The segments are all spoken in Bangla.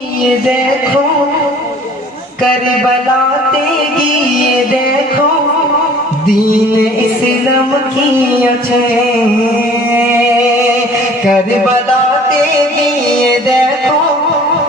ये देखो करबलाते ये देखो दीन इस्लाम की अच्छे करबलाते ये देखो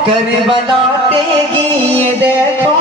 करबलाते ये देखो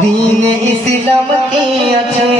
दीन इस्लाम की अच्छे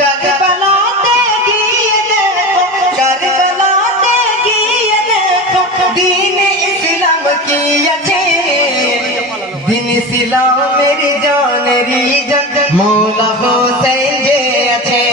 करबलाते ये देखो करबलाते ये देखो दीन इस्लाम की अच्छे दिन इस्लाम मेरी जान रीजन मौला हुसैन जे अच्छे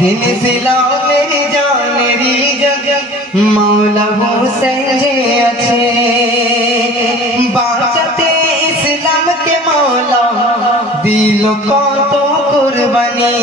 दिन इस्लाम मेरी जान रीजन मौला हुसैन जे अच्छे बाचते इस्लाम के मौला दिलों को तो कुर्बानी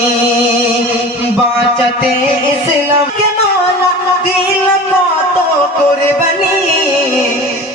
बाचते इस्लाम के मौला दिलों को तो कुर्बानी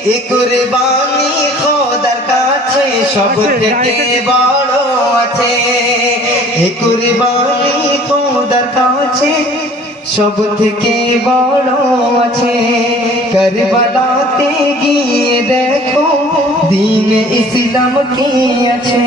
ए कुर्बानी খোদার কাছে সব থেকে বড় আছে এ কুরবানি খোদার কাছে সব থেকে বড় আছে কারবালাতে গিয়ে দেখো দ্বীন ইসলাম কি আছে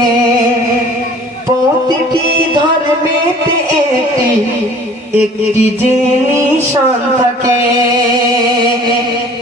প্রতিটি ধর্মেতে একটি যে নিশান থাকে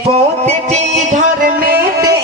প্রতিটি ধর্মেতে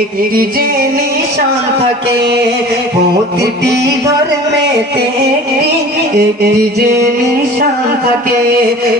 একটি যে নিশান থাকে প্রতিটি ধর্মেতে একটি যে নিশান থাকে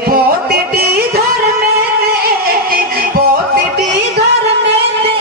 প্রতিটি ধর্মেতে প্রতিটি ধর্মেতে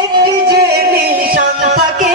একটি যে নিশান থাকে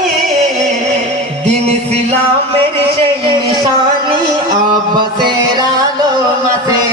দিন ইসলামের সেই নিশানি আব্বাসের আলো মাসে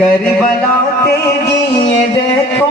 करबलाते गए देखो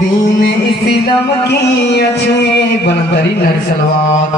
दीन इस्लाम की अच्छे बनतरी नर सलवात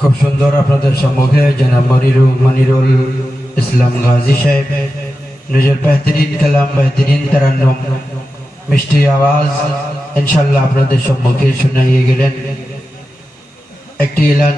খুব সুন্দর আপনাদের সম্মুখে জনাব মনিরুল ইসলাম গাজী সাহেব নিজের বেহতরিন কালাম বেহতরিন তারান্নুম মিষ্টি আওয়াজ ইনশাআল্লাহ আপনাদের সম্মুখে শুনাইয়ে গেলেন। একটি এলান,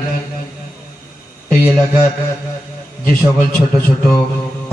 এই এলাকার যে সকল ছোট ছোট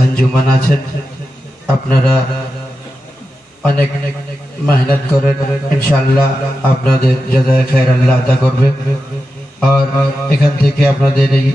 আঞ্জুমান আছেন আপনারা অনেক মেহনত করেন, ইনশাআল্লাহ আপনাদের জাযায়ে খায়ের আল্লাহ আতা করবে। আর এখান থেকে আপনাদের এই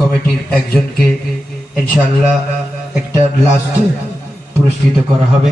কমিটির একজনকে ইনশাআল্লাহ একটা লাস্ট পুরস্কৃত করা হবে।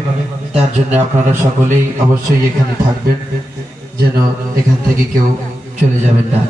তার জন্য আপনারা সকলেই অবশ্যই এখানে থাকবেন, যেন এখান থেকে কেউ চলে যাবেন না।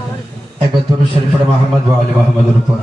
একবার দরুদ শরীফ পড়ে মুহাম্মদ ওয়া আলি মুহাম্মাদের উপর।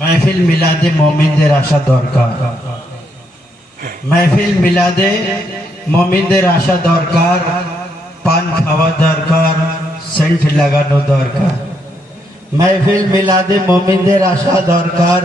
महफिल मिलादे मोमिनদের আসা দরকার, महफिल मिलादे मोमिनদের আসা দরকার, পান খাওয়া দরকার, সেন্ট লাগানো দরকার। महफिल मिलादे मोमिनদের আসা দরকার,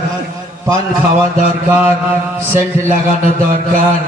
পান খাওয়া দরকার, সেন্ট লাগানো দরকার।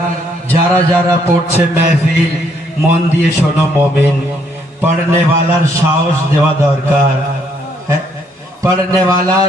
যারা যারা পড়ছে महफिल মন দিয়ে শোনো मोमिन, পড়নে वालाর সাহস দেওয়া দরকার, पढ़ने वाला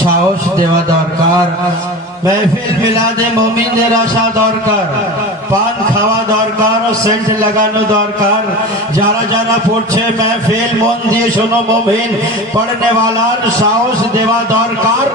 साहस देवा दरकार। महफिल मिलादे मोमिनদের আসা দরকার, পান খাওয়া দরকার ও সেন্ট লাগানো দরকার। যারা যারা পড়ছে महफिल মন দিয়ে শোনো মোমিন, পড়নে वालाর সাহস দেওয়া দরকার।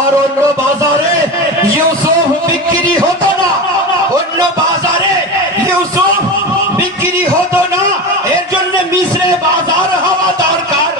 আর অন্য বাজারে ইউসুফ বিক্রি হতো না, অন্য বাজারে ইউসুফ বিক্রি হতো না, এর জন্য মিশরে বাজার হওয়া দরকার।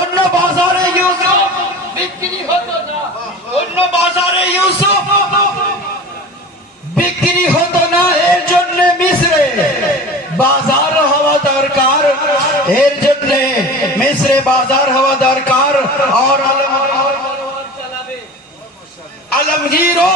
অন্য বাজারে ইউসুফ বিক্রি হতো না, অন্য বাজারে ইউসুফ বিক্রি হতো না, এর জন্য মিশরে বাজার হওয়া দরকার, এর জন্য মিশরে বাজার হওয়া দরকার। আর আলমগীরও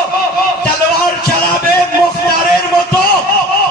তলোয়ার চালাবে মুখতারের মতো,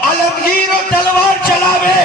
আলমগীরও তলোয়ার চালাবে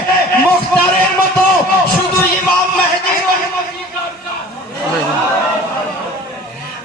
মুখতারের মতো। শুধু ইমাম মেহেদী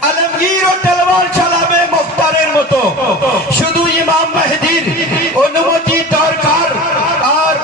আলমগীর তলোয়ার চালাবে মুখতারের মতো, শুধু ইমাম মেহেদীর অনুমতি দরকার। আর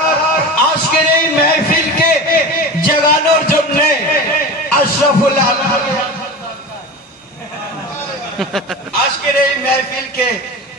আজকের এই महफिलকে জাগানোর জন্য আশরাফুল আজকের এই মেহফিলকে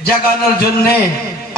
জাগানোর জন্য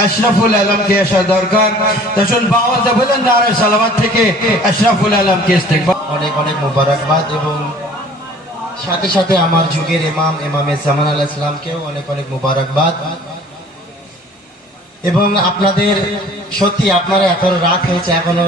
আশরাফুল আলমকে আসা দরকার। তখন বাওয়াজে বলেন নারে সালাওয়াত থেকে আশরাফুল আলমকে ইস্তেকবাল। অনেক অনেক মোবারকবাদ এবং সাথে সাথে আমার যুগের ইমামে জামান আলাইহিস সালামকেও অনেক অনেক মোবারকবাদ। এবং আপনাদের সত্যি আপনারা এত রাত হয়েছে এখনো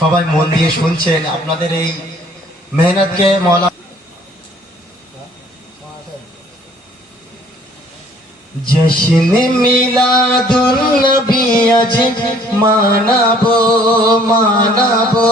সবাই মন দিয়ে শুনছেন। আপনাদের এই মেহনতকে মওলা জশ্ন মিলাদুন নবী আজ মানাবো মানাবো,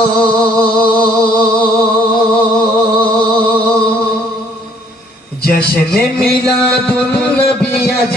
জশ্ন মিলাদুন নবী আজ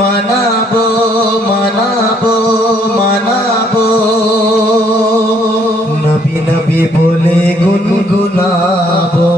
মানাবো মানাবো মানাবো, নবী নবী বলে গুনগুনাবো,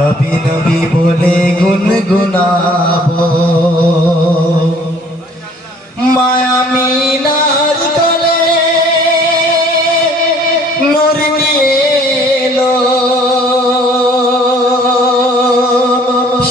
নবী নবী বলে গুনগুনাবো। মায়া মিনার তলে নূর নিয়ে এলো,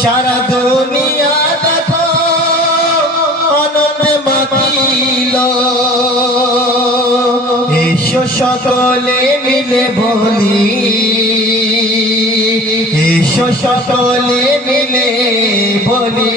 সারা দুনিয়া দেখো আনন্দে মাতিল। এসো সকলে মিলে বলি, এসো সকলে মিলে বলি,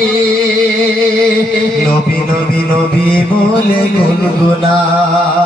নবী নবী নবী বলে গুনগুনায়,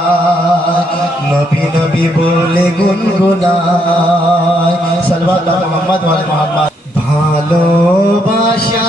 নবী নবী বলে গুনগুনায়। সাল্লাল্লাহু মুহাম্মদ ওয়া আলি মুহাম্মদ। ভালোবাসা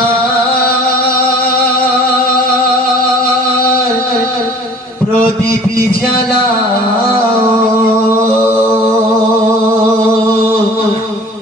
প্রদীপ জ্বালাও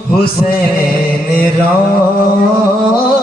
হুসেন রওজাতে,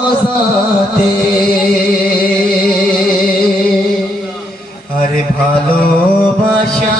আরে ভালোবাসা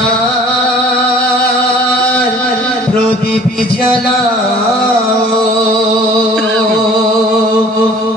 প্রদীপ জ্বালাও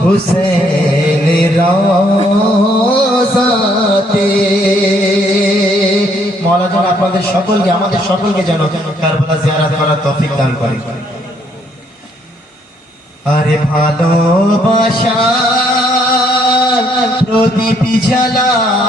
হুসেন রওজাতে। মাওলা যেন আপনাদের সকলকে আমাদের সকলকে যেন কারবালা জিয়ারত করার তৌফিক দান করে। আরে ভালোবাসা প্রদীপ জ্বালাও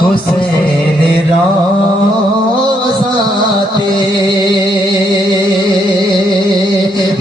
হুসেন রওজাতে,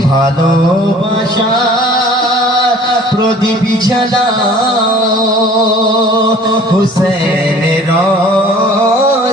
ভালোবাসা প্রদীপ জ্বালাও হুসেন রওজাতে,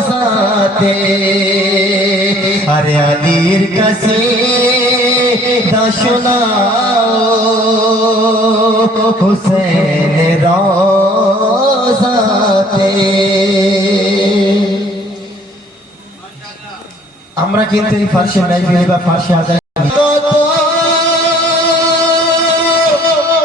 আরে আলীর কাছে শোনাও হুসেন রওজাতে। আমরা কিন্তু এই ফার্সি মেহফিল বা ফার্সি আজান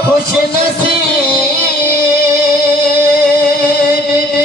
খুশ নসিব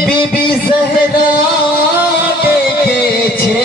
বিবি জহরা দেখেছে,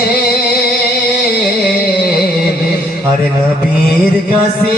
আরে নবীর কাছে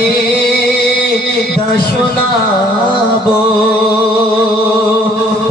শোনাবো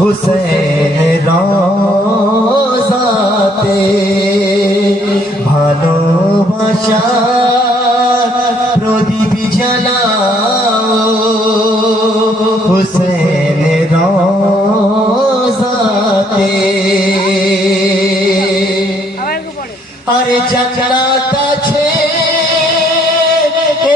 হুসেন রওজাতে, ভালোবাসা প্রদীপ জ্বালাও হুসেন রওজাতে। আরে জান্নাত আছে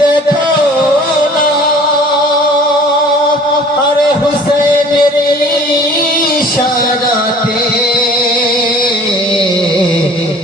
দেখো না, আরে হুসেনের ইশারাতে,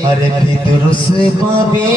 আরে ফিরদৌস পাবে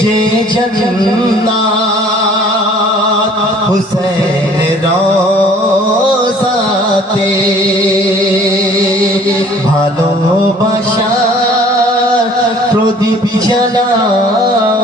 যে জান্নাত হুসেন রওজাতে, ভালোবাসা প্রদীপ জ্বালাও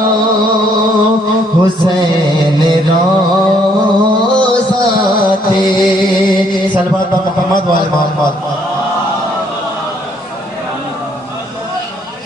হুসেন রওজাতে। সাল্লাল্লাহু আলা মুহাম্মদ ওয়া আলি মুহাম্মদ।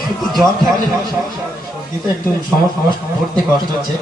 শুধু জ্বর থাকলে সর্দিতে একটু সমস্যা পড়তে কষ্ট হচ্ছে,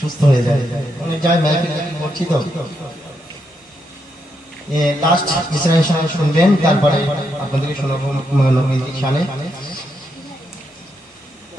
সুস্থ হয়ে যায় অনেক যায় মেহফিল করছি তো। লাস্ট ইসরায়েল শুনবেন, তারপরে আপনাদেরকে শোনাবো মিউজিক শানে।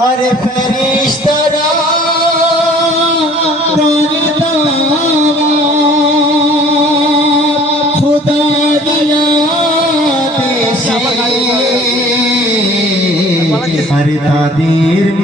আরে ফেরেশতারা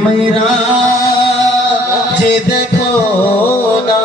میرا جے دیکھو نا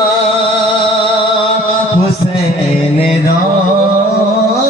حسین روزاتے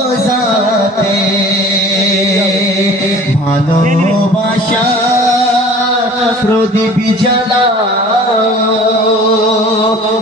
بھالو باشا پردیپ جلاؤ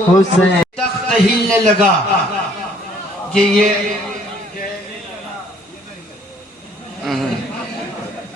حسین. تخت ہلنے لگا کہ یہ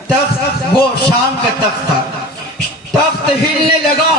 تخت وہ شام کا تخت تھا. تخت ہلنے لگا،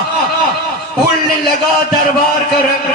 اڑنے لگا دربار کا رنگ.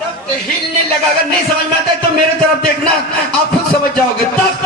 تخت ہلنے لگا. اگر نہیں سمجھ میں آتا تو میرے طرف دیکھنا، آپ خود سمجھ جاؤ گے. تخت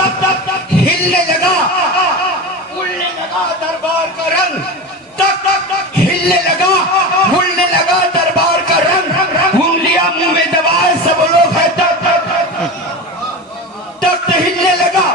ہلنے لگا، اڑنے لگا دربار کا رنگ. تخت ہلنے لگا، اڑنے لگا دربار کا رنگ. انگلیاں منہ میں دبائے سب لوگ ہیں. تخت ہلنے لگا،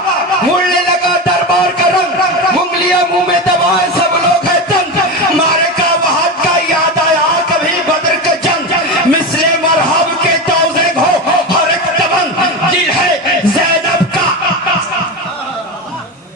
اڑنے لگا دربار کا رنگ. انگلیاں منہ میں دبائے سب لوگ ہیں تنگ. مارے کا وحد کا یاد آیا کبھی بدر کا جنگ. مثل مرحب کے توزے ہو ہر ایک تبنگ. دل ہے زینب کا،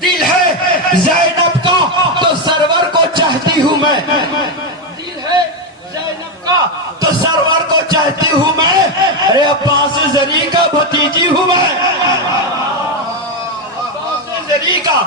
دل ہے زینب کا تو سرور کو چاہتی ہوں میں. دل ہے زینب کا تو سرور کو چاہتی ہوں میں. ارے عباس زری کا بھتیجی ہوں میں. عباس زری کا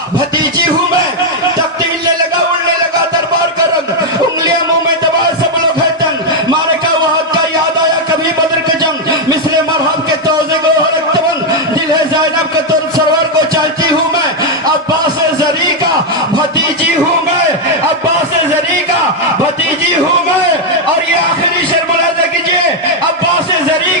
بھتیجی ہوں میں. تخت ہلنے لگا، اڑنے لگا دربار کا رنگ. انگلیاں منہ میں دبائے سب لوگ ہیں تنگ. مارے کا وحد کا یاد آیا کبھی بدر کا جنگ. مثل مرحب کے توزے کو ہر ایک تبنگ. دل ہے زینب کا تو سرور کو چاہتی ہوں میں. عباس زری کا بھتیجی ہوں میں. عباس زری کا بھتیجی ہوں میں. اور یہ آخری شعر ملاحظہ کیجئے. عباس زری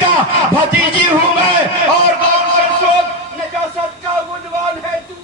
کا بھتیجی ہوں میں. اور غور سے سن نجاست کا عنوان ہے تو.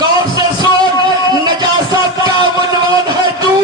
غور سے سن نجاست کا عنوان ہے تو.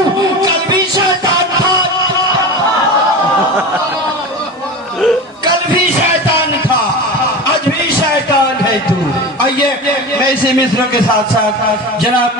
کل بھی شیطان تھا، کل بھی شیطان تھا، آج بھی شیطان ہے تو. آئیے میں اسی مصرع کے ساتھ ساتھ جناب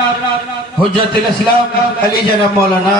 حجت الاسلام علی جناب مولانا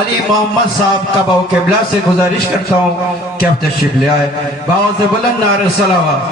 علی محمد صاحب کا باو قبلہ سے گزارش کرتا ہوں کہ آپ تشریف لے آئے. باو سے بلند نعرہ صلوات.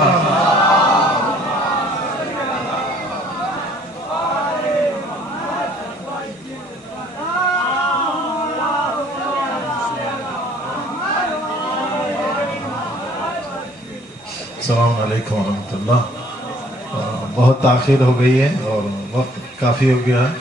السلام علیکم ورحمۃ اللہ. بہت تاخیر ہو گئی ہے اور وقت کافی ہو گیا ہے،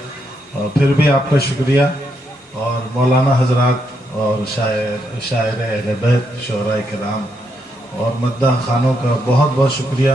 اور پھر بھی آپ کا شکریہ اور مولانا حضرات اور شاعر اہل بیت شعراء کرام اور مداح خانوں کا بہت بہت شکریہ.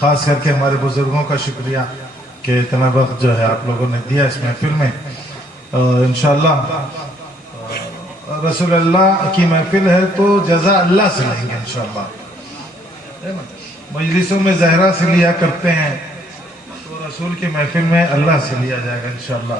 خاص کر کے ہمارے بزرگوں کا شکریہ کہ اتنا وقت جو ہے آپ لوگوں نے دیا اس محفل میں. انشاءاللہ رسول اللہ کی محفل ہے تو جزا اللہ سے لیں گے انشاءاللہ. مجلسوں میں زہرا سے لیا کرتے ہیں تو رسول کی محفل میں اللہ سے لیا جائے گا انشاءاللہ.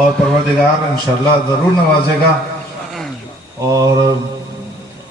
اور پروردگار انشاءاللہ ضرور نوازے گا اور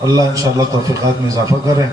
اللہ انشاءاللہ توفیقات میں اضافہ کرے.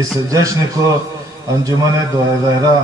اس جشن کو انجمن دعائے زہرا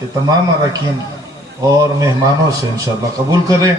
کے تمام اراکین اور مہمانوں سے انشاءاللہ قبول کرے.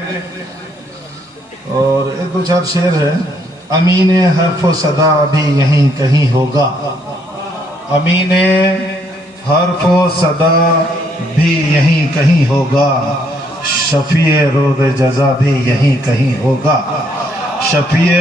اور ایک دو چار شعر ہے. امین حرف و صدا بھی یہیں کہیں ہوگا. امین حرف و صدا بھی یہیں کہیں ہوگا. شفیع روز جزا بھی یہیں کہیں ہوگا. شفیع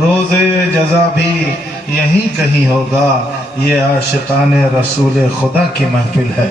روز جزا بھی یہیں کہیں ہوگا. یہ عاشقان رسول خدا کی محفل ہے.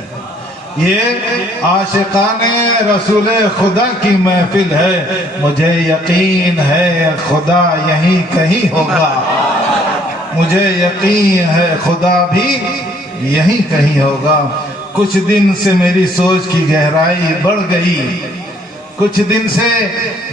یہ عاشقان رسول خدا کی محفل ہے. مجھے یقین ہے خدا یہیں کہیں ہوگا. مجھے یقین ہے خدا بھی یہیں کہیں ہوگا. کچھ دن سے میری سوچ کی گہرائی بڑھ گئی. کچھ دن سے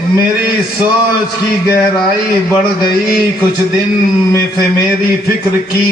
میری سوچ کی گہرائی بڑھ گئی. کچھ دن میں سے میری فکر کی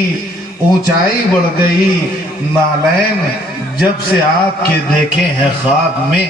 اونچائی بڑھ گئی. نالین جب سے آپ کے دیکھے ہیں خواب میں.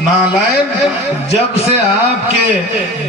نالین جب سے آپ کے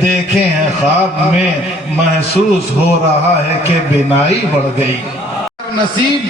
دیکھے ہیں خواب میں. محسوس ہو رہا ہے کہ بینائی بڑھ گئی. نصیب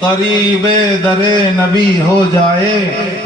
قریب در نبی ہو جائے.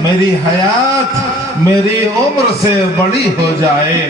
میری حیات میری عمر سے بڑی ہو جائے.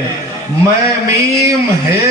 میں میم ہے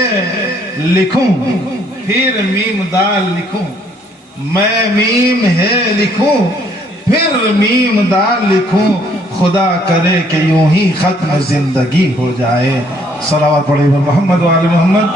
لکھوں پھر میم دال لکھوں. میں میم ہے لکھوں پھر میم دال لکھوں. खुदा करे कि यूं ही खत्म जिंदगी हो जाए। सलावत पढ़े मोहम्मद वाले मोहम्मद।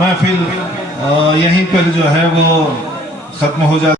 महफिल यहीं पर जो है वो खत्म हो जाती